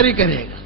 ستاری کرے گا.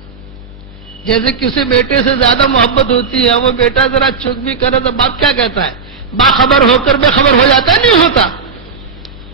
جیسے کسی بیٹے سے زیادہ محبت ہوتی ہے, وہ بیٹا ذرا چک بھی کرے تو باپ کیا کہتا ہے؟ باخبر ہو کر بے خبر ہو جاتا ہے نہیں ہوتا؟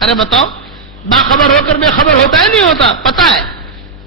ارے بتاؤ, باخبر ہو کر بے خبر ہوتا ہے نہیں ہوتا؟ پتا ہے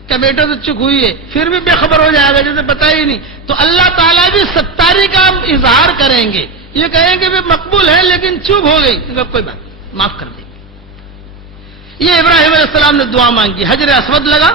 کہ بیٹے سے چک ہوئی ہے, پھر بھی بے خبر ہو جائے گا جیسے پتا ہی نہیں. تو اللہ تعالیٰ بھی ستاری کا اظہار کریں گے, یہ کہیں گے مقبول ہے لیکن چوک ہو گئی, کوئی بات معاف کر دیں گے. یہ ابراہیم علیہ السلام نے دعا مانگی, حجر اسود لگا,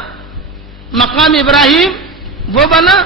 مقام ابراہیم وہ بنا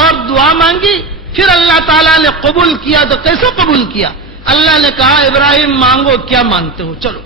اور دعا مانگی. پھر اللہ تعالیٰ نے قبول کیا. تو کیسے قبول کیا؟ اللہ نے کہا ابراہیم مانگو, کیا مانگتے ہو, چلو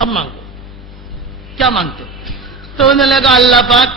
اب مانگو, کیا مانگتے ہو؟ تو انہوں نے کہا اللہ پاک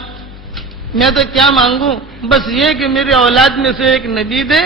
میں تو کیا مانگوں, بس یہ کہ میری اولاد میں سے ایک نبی دے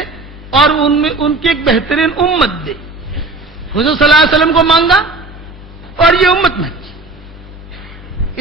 اور ان کی ایک بہترین امت دے. حضور صلی اللہ علیہ وسلم کو مانگا اور یہ امت مانگی.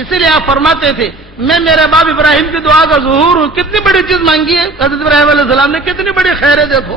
اسی لیے آپ فرماتے تھے میں میرے باپ ابراہیم کی دعا کا ظہور ہوں. کتنی بڑی چیز مانگی ہے حضرت ابراہیم علیہ السلام نے, کتنی بڑی خیر ہے دیکھو.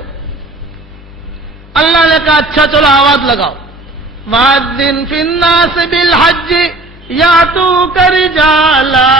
اللہ نے کہا اچھا چلو آواز لگاؤ, وَأَذِّن فِي النَّاسِ بِالْحَجِّ يَأْتُوكَ رِجَالًا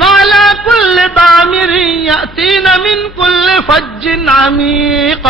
وَعَلَىٰ كُلِّ ضَامِرٍ يَأْتِينَ مِنْ كُلِّ فَجٍّ عَمِيقٍ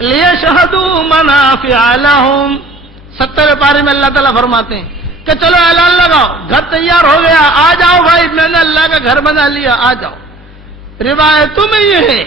لِيَشْهَدُوا مَنَافِعَ لَهُمْ. 70 پارے میں اللہ تعالیٰ فرماتے ہیں کہ چلو اعلان لگاؤ, گھر تیار ہو گیا, آ جاؤ بھائی, میں نے اللہ کا گھر بنا لیا, آ جاؤ. روایتوں میں یہ ہے,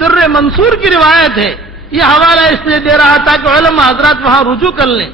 در منصور کی روایت ہے, یہ حوالہ اس لیے دے رہا تھا کہ علماء حضرات وہاں رجوع کر لیں.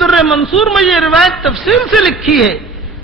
در منصور میں یہ روایت تفصیل سے لکھی ہے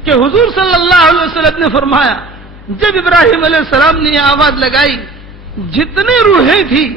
کہ حضور صلی اللہ علیہ وسلم نے فرمایا جب ابراہیم علیہ السلام نے یہ آواز لگائی, جتنی روحیں تھیں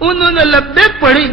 انہوں نے لبیک پڑھی.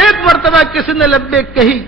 ایک مرتبہ کسی نے لبیک کہی,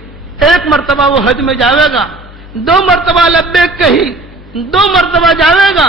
ایک مرتبہ وہ حج میں جاوے گا, 2 مرتبہ لبیک کہی, 2 مرتبہ جاوے گا,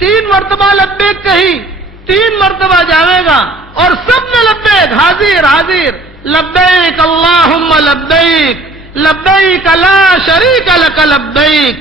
3 مرتبہ لبیک کہی, 3 مرتبہ جاوے گا, اور سب نے لبیک, حاضر حاضر, لبیک اللہم لبیک لبیک لا شریک لک لبیک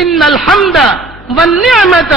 ان الحمد والنعمت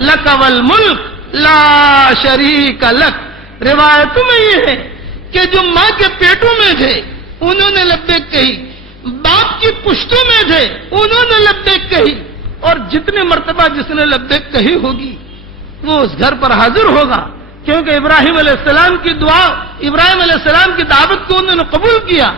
لک والملک لا شریک لک. روایتوں میں یہ ہے کہ جو ماں کے پیٹوں میں تھے انہوں نے لبیک کہی, باپ کی پشتوں میں تھے انہوں نے لبیک کہی, اور جتنے مرتبہ جس نے لبیک کہی ہوگی وہ اس گھر پر حاضر ہوگا. کیونکہ ابراہیم علیہ السلام کی دعا, ابراہیم علیہ السلام کی دعوت کو انہوں نے قبول کیا.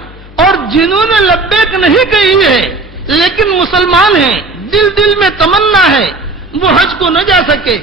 اور جنہوں نے لبیک نہیں کہی ہے لیکن مسلمان ہیں, دل میں تمنا ہے, وہ حج کو نہ جا سکے,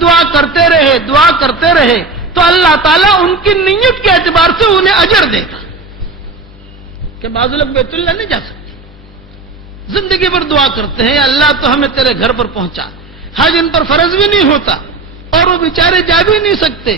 دعا کرتے رہے, دعا کرتے رہے, تو اللہ تعالیٰ ان کی نیت کے اعتبار سے انہیں اجر دے گا. کہ بعض لوگ بیت اللہ نہیں جا سکتے, زندگی بھر دعا کرتے ہیں اللہ تو ہمیں تیرے گھر پر پہنچا, حج ان پر فرض بھی نہیں ہوتا اور وہ بیچارے جا بھی نہیں سکتے,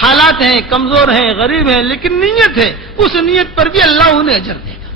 حالات ہیں, کمزور ہیں, غریب ہیں, لیکن نیت ہے, اس نیت پر بھی اللہ انہیں اجر دے گا.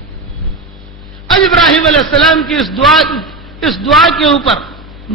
اب ابراہیم علیہ السلام کی اس دعا کے اوپر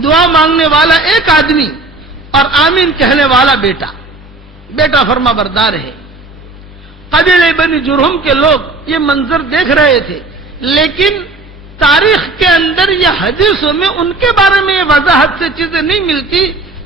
دعا مانگنے والا ایک آدمی اور آمین کہنے والا بیٹا فرما بردار ہے. قبیلہ بنی جرہم کے لوگ یہ منظر دیکھ رہے تھے, لیکن تاریخ کے اندر یا حدیثوں میں ان کے بارے میں یہ وضاحت سے چیزیں نہیں ملتی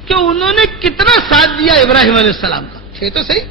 کہ انہوں نے کتنا ساتھ دیا ابراہیم علیہ السلام کا. تھے تو صحیح,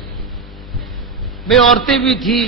بے عورتیں بھی تھی,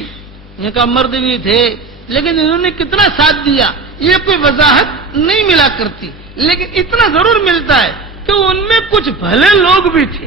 ان کا مرد بھی تھے, لیکن انہوں نے کتنا ساتھ دیا یہ کوئی وضاحت نہیں ملا کرتی. لیکن اتنا ضرور ملتا ہے کہ ان میں کچھ بھلے لوگ بھی تھے,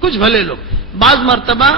کچھ بھلے لوگ. بعض مرتبہ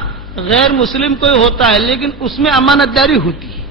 غیر مسلم کوئی ہوتا ہے لیکن اس میں امانت داری ہوتی ہے,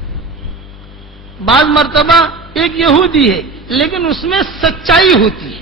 بعض مرتبہ ایک یہودی ہے لیکن اس میں سچائی ہوتی ہے.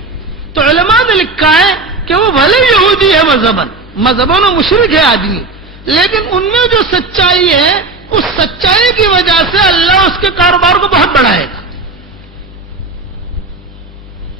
تو علماء نے لکھا ہے کہ وہ بھلے یہودی ہے مذہباً و مشرک ہے آدمی, لیکن ان میں جو سچائی ہے اس سچائی کی وجہ سے اللہ اس کے کاروبار کو بہت بڑھائے گا,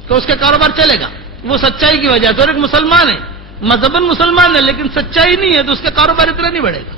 کہ اس کے کاروبار چلے گا وہ سچائی کی وجہ سے. اور ایک مسلمان ہے, مذہباً مسلمان ہے لیکن سچائی نہیں ہے تو اس کا کاروبار اتنا نہیں بڑھے گا,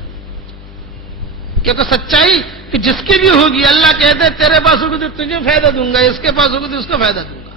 کیونکہ سچائی کہ جس کی بھی ہوگی اللہ کہتے ہیں تیرے پاس ہوگی تو تجھے فائدہ دوں گا, اس کے پاس ہوگی تو اس کو فائدہ دوں گا.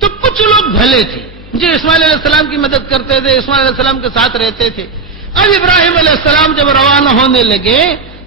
تو کچھ لوگ بھلے تھے جو اسماعیل علیہ السلام کی مدد کرتے تھے, اسماعیل علیہ السلام کے ساتھ رہتے تھے. اب ابراہیم علیہ السلام جب روانہ ہونے لگے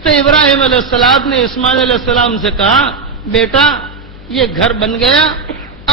تو ابراہیم علیہ السلام نے اسماعیل علیہ السلام سے کہا بیٹا یہ گھر بن گیا,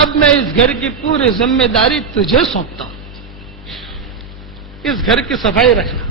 اب میں اس گھر کی پوری ذمہ داری تجھے سونپتا ہوں, اس گھر کی صفائی رکھنا,